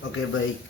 Oke baik,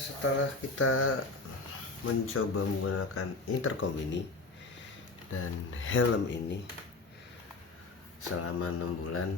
setelah kita mencoba menggunakan intercom ini dan helm ini selama 6 bulan,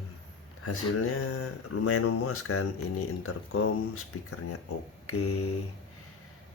hasilnya lumayan memuaskan. Ini intercom, speakernya oke,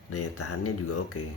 daya tahannya juga oke.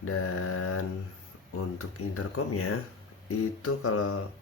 Dan untuk intercomnya itu kalau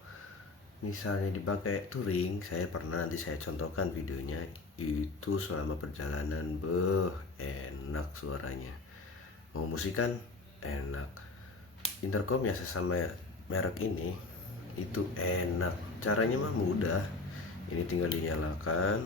misalnya dipakai touring, saya pernah, nanti saya contohkan videonya, itu selama perjalanan enak suaranya, mau musikan enak. Intercom ya sesama merek ini itu enak, caranya mah mudah. Ini tinggal dinyalakan,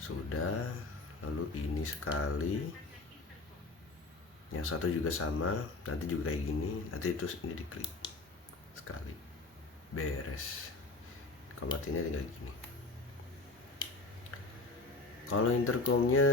sudah. Lalu ini sekali, yang satu juga sama, nanti juga kayak gini, nanti terus ini diklik sekali, beres. Komatinya tinggal gini. Kalau intercomnya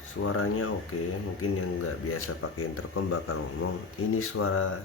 suaranya oke, mungkin yang nggak biasa pakai intercom bakal ngomong ini suara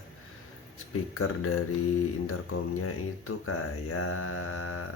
speaker dari intercomnya itu kayak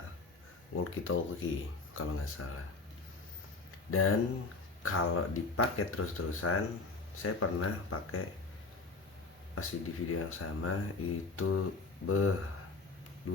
walkie talkie kalau nggak salah. Dan kalau dipakai terus-terusan, saya pernah pakai masih di video yang sama itu 2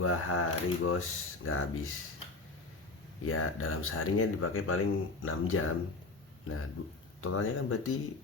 hari bos, nggak habis. Ya dalam seharinya dipakai paling 6 jam. Nah totalnya kan berarti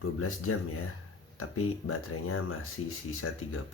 12 jam ya, tapi baterainya masih sisa 30%.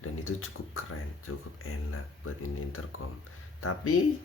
Dan itu cukup keren, cukup enak buat ini intercom. Tapi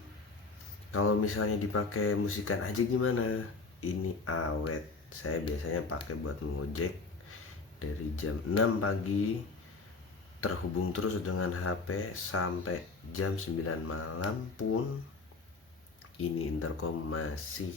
kalau misalnya dipakai musikan aja gimana? Ini awet. Saya biasanya pakai buat ngojek dari jam 6 pagi, terhubung terus dengan HP sampai jam 9 malam pun ini intercom masih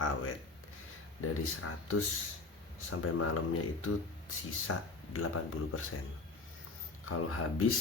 awet. Dari 100 sampai malamnya itu sisa 80%. Kalau habis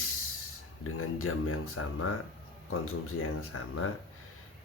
dengan jam yang sama, konsumsi yang sama,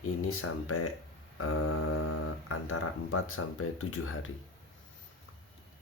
ini sampai antara 4 sampai 7 hari.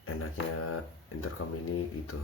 Enaknya intercom ini itu.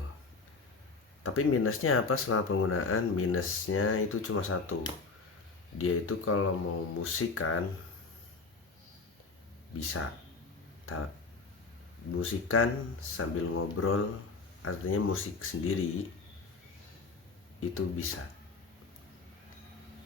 Tapi minusnya apa selama penggunaan? Minusnya itu cuma satu. Dia itu kalau mau musikan bisa. Musikan sambil ngobrol, artinya musik sendiri, itu bisa.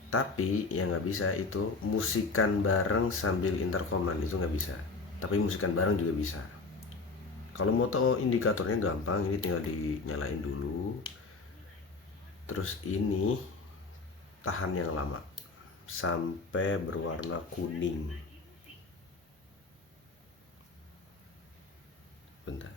Tapi yang nggak bisa itu musikan bareng sambil intercoman, itu nggak bisa. Tapi musikan bareng juga bisa. Kalau mau tahu indikatornya gampang, ini tinggal dinyalain dulu. Terus ini tahan yang lama sampai berwarna kuning. Bentar.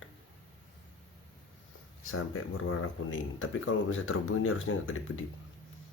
Sampai berwarna kuning. Tapi kalau bisa terhubung ini harusnya nggak kedip-kedip.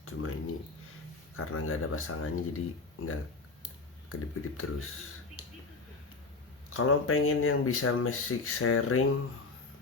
Cuma ini karena nggak ada pasangannya jadi nggak kedip-kedip terus. Kalau pengen yang bisa music sharing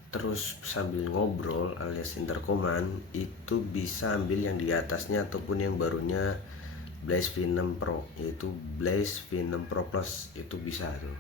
terus sambil ngobrol alias intercoman, itu bisa ambil yang di atasnya ataupun yang barunya Blaze V6 Pro, yaitu Blaze V6 Pro Plus. Itu bisa tuh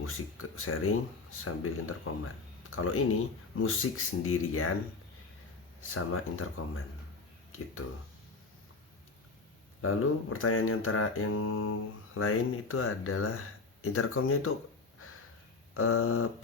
musik sharing sambil intercoman. Kalau ini musik sendirian sama intercoman gitu. Lalu pertanyaan yang lain itu adalah intercomnya itu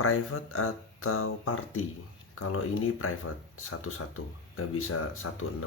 private atau party? Kalau ini private, satu-satu, nggak bisa 16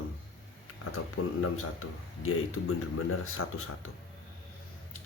ataupun 61. Dia itu bener-bener satu-satu.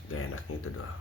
Gak enaknya itu doang.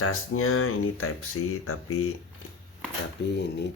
Casnya ini Type C, tapi ini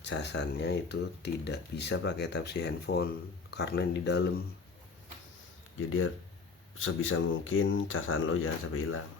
casannya itu tidak bisa pakai Type C handphone karena di dalam. Jadi sebisa mungkin casan lo jangan sampai hilang.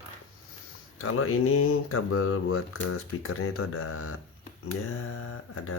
Kalau ini kabel buat ke speakernya itu ada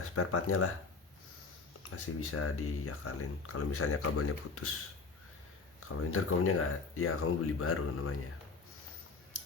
spare partnya lah, masih bisa diakalin kalau misalnya kabelnya putus. Kalau intercomnya nggak, ya kamu beli baru namanya.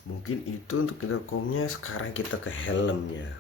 Mungkin itu untuk intercomnya. Sekarang kita ke helmnya.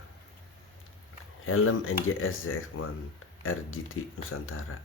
Helm NJS ZX1 RGT Nusantara.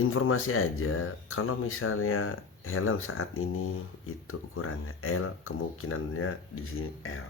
Informasi aja, kalau misalnya helm saat ini itu ukurannya L, kemungkinannya di sini L.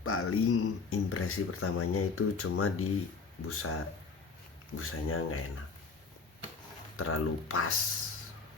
Paling impresi pertamanya itu cuma di busanya nggak enak. terlalu pas.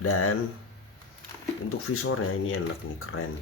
Dan untuk visornya ini enak nih, keren,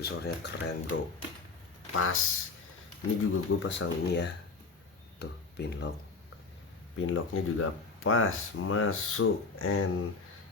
visornya keren bro, pas. Ini juga gue pasang ini ya, tuh pinlocknya juga pas masuk,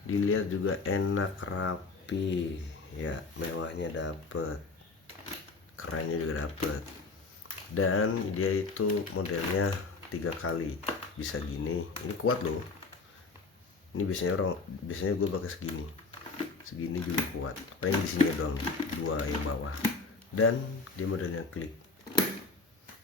dilihat juga enak, rapi ya, mewahnya dapet, kerennya juga dapet. Dan dia itu modelnya 3 kali bisa gini, ini kuat loh. Ini biasanya gue pakai segini juga kuat, paling di sini doang, 2 yang bawah. Dan dia modelnya klik.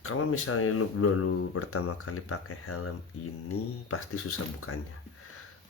Kalau misalnya lu baru pertama kali pakai helm ini pasti susah bukanya,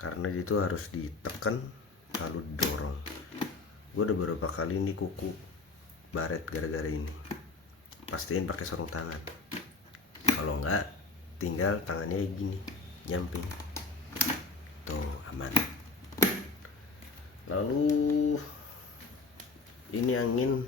karena itu harus ditekan lalu dorong. Gue udah beberapa kali ini kuku baret gara-gara ini. Pastiin pakai sarung tangan, kalau enggak tinggal tangannya gini nyamping tuh, aman. Lalu ini angin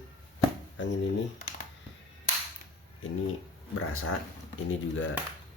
ini berasa, ini juga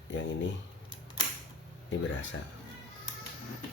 yang ini berasa.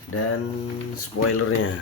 Dan spoilernya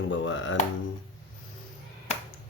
yang bawaan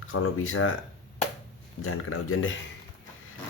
kalau bisa jangan kena hujan deh,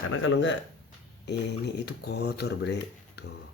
karena kalau enggak ini itu kotor bre, tuh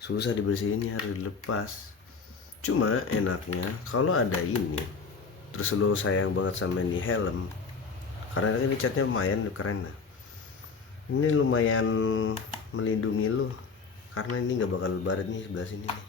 susah dibersihinnya, harus dilepas. Cuma enaknya kalau ada ini, terus lo sayang banget sama ini helm, karena ini catnya lumayan keren. Nah, ini lumayan melindungi lo, karena ini nggak bakal baret nih sebelah sini nih,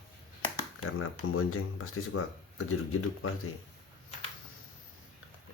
karena pembonceng pasti suka kejeduk-jeduk pasti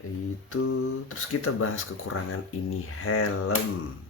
itu. Terus kita bahas kekurangan ini helm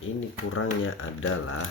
ini kurangnya adalah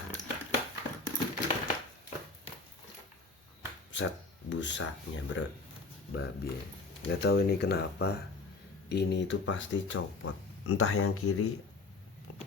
set busanya bro, babi. Nggak tahu ini kenapa, ini itu pasti copot, entah yang kiri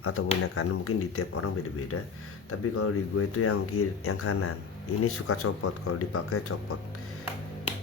ataupun yang kanan, mungkin di tiap orang beda-beda. Tapi kalau di gue itu yang kiri, yang kanan ini suka copot, kalau dipakai copot.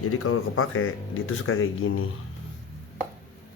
Jadi kalau kepake dia tuh suka kayak gini,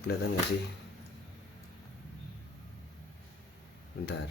kelihatan gak sih? Bentar,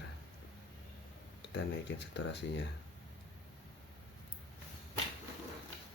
kita naikin saturasinya.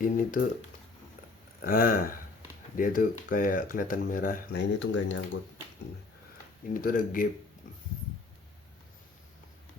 Ini tuh dia tuh kayak kelihatan merah. Nah ini tuh nggak nyangkut, ini tuh ada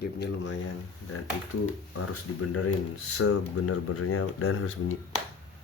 gapnya lumayan, dan itu harus dibenerin sebener-benernya dan harus bunyi.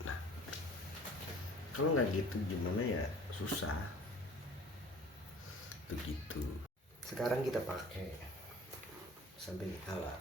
Nah kalau nggak gitu gimana ya, susah begitu. Sekarang kita pakai sambil nyala.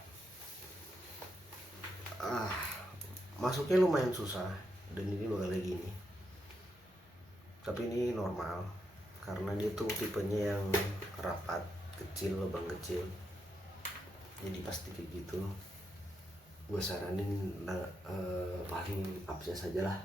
Masuknya lumayan susah, dan ini bakal kayak gini. Tapi ini normal, karena dia tuh tipenya yang rapat, kecil, lubang kecil. Jadi pasti kayak gitu. Gue saranin paling upnya saja lah.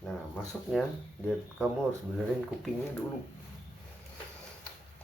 Nah masuknya dia, kamu harus benerin kupingnya dulu,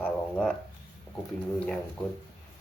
kalau enggak kuping lu nyangkut.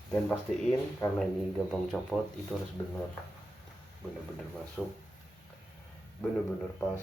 Dan pastiin, karena ini gampang copot, itu harus bener-bener masuk, bener-bener pas,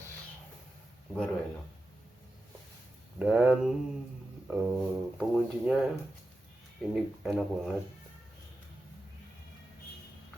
baru enak. Dan penguncinya ini enak banget,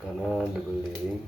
karena double layering,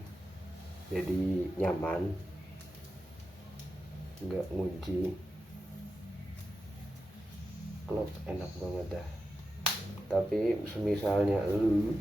jadi nyaman, nggak ngunci, klop enak banget dah. Tapi semisalnya lu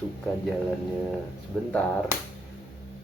suka jalannya sebentar,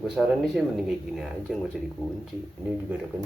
gue saranin sih mending kayak gini aja, nggak usah dikunci. Ini juga udah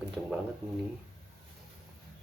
kenceng banget ini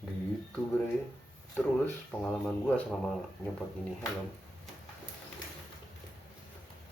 gitu bre. Terus pengalaman gue selama nyopot ini helm,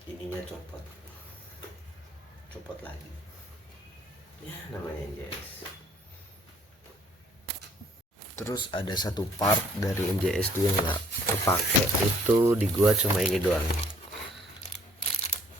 ininya copot lagi ya, namanya NJS. Terus ada satu part dari NJS tuh yang nggak kepake, itu di gua cuma ini doang.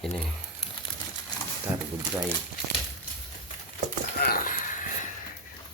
Ini ntar gue bukain.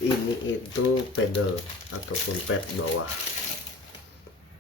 Ini itu pedal ataupun pad bawah,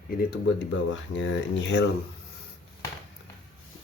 ini tuh buat di bawahnya ini helm.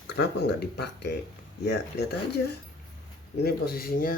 Kenapa nggak dipakai? Ya lihat aja, ini posisinya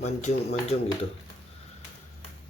mancung gitu.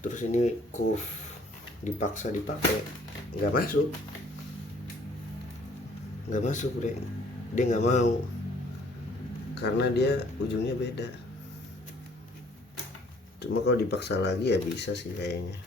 Terus ini curve, dipaksa dipakai nggak masuk. nggak masuk Bre. Dia nggak mau karena dia ujungnya beda. Cuma kalau dipaksa lagi ya bisa sih kayaknya.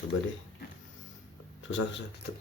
Coba deh. Susah tetap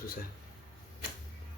susah.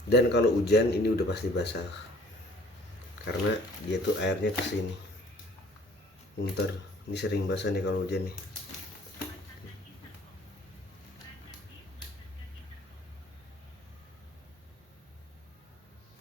Dan kalau hujan ini udah pasti basah karena dia tuh airnya kesini. Ntar ini sering basah nih kalau hujan nih.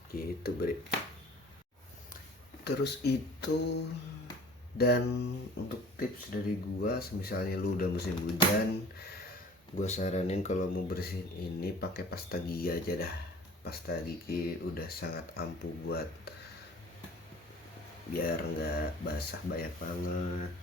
Gitu Bre. Terus itu, dan untuk tips dari gua, misalnya lu udah musim hujan, gua saranin kalau mau bersihin ini pakai pasta gigi aja dah. Pasta gigi udah sangat ampuh buat biar nggak basah banyak banget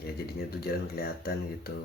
ya, jadinya tuh jalan kelihatan gitu,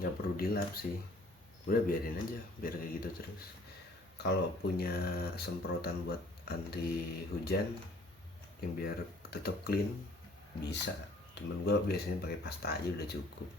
nggak perlu dilap sih, udah biarin aja biar kayak gitu terus. Kalau punya semprotan buat anti hujan yang biar tetap clean bisa, cuman gue biasanya pakai pasta aja udah cukup.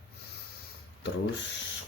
Terus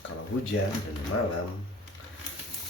kalau hujan dan malam,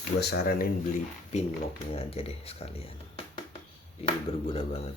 gue saranin beli pin locknya aja deh sekalian, ini berguna banget,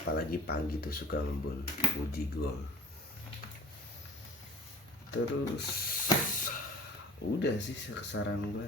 apalagi pagi tuh suka bunyi gong. Terus udah sih saran gue,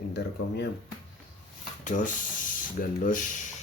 intercomnya jos gandos.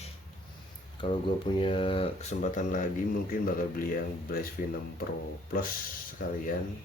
Kalau gue punya kesempatan lagi mungkin bakal beli yang Blaze V6 Pro Plus sekalian,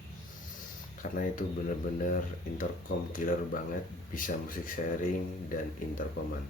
karena itu bener-bener intercom killer banget, bisa musik sharing dan intercoman.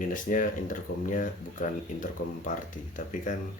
Minusnya intercomnya bukan intercom party, tapi kan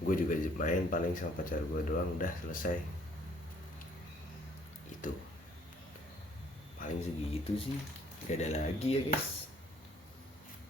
gue juga main paling sama pacar gue doang, udah selesai. Itu paling segitu sih, gak ada lagi ya guys.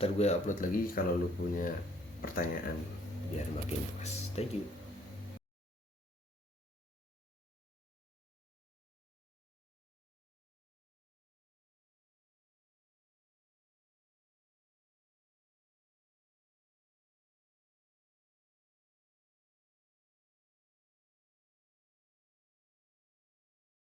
Ntar gue upload lagi kalau lu punya pertanyaan biar makin pas. Thank you.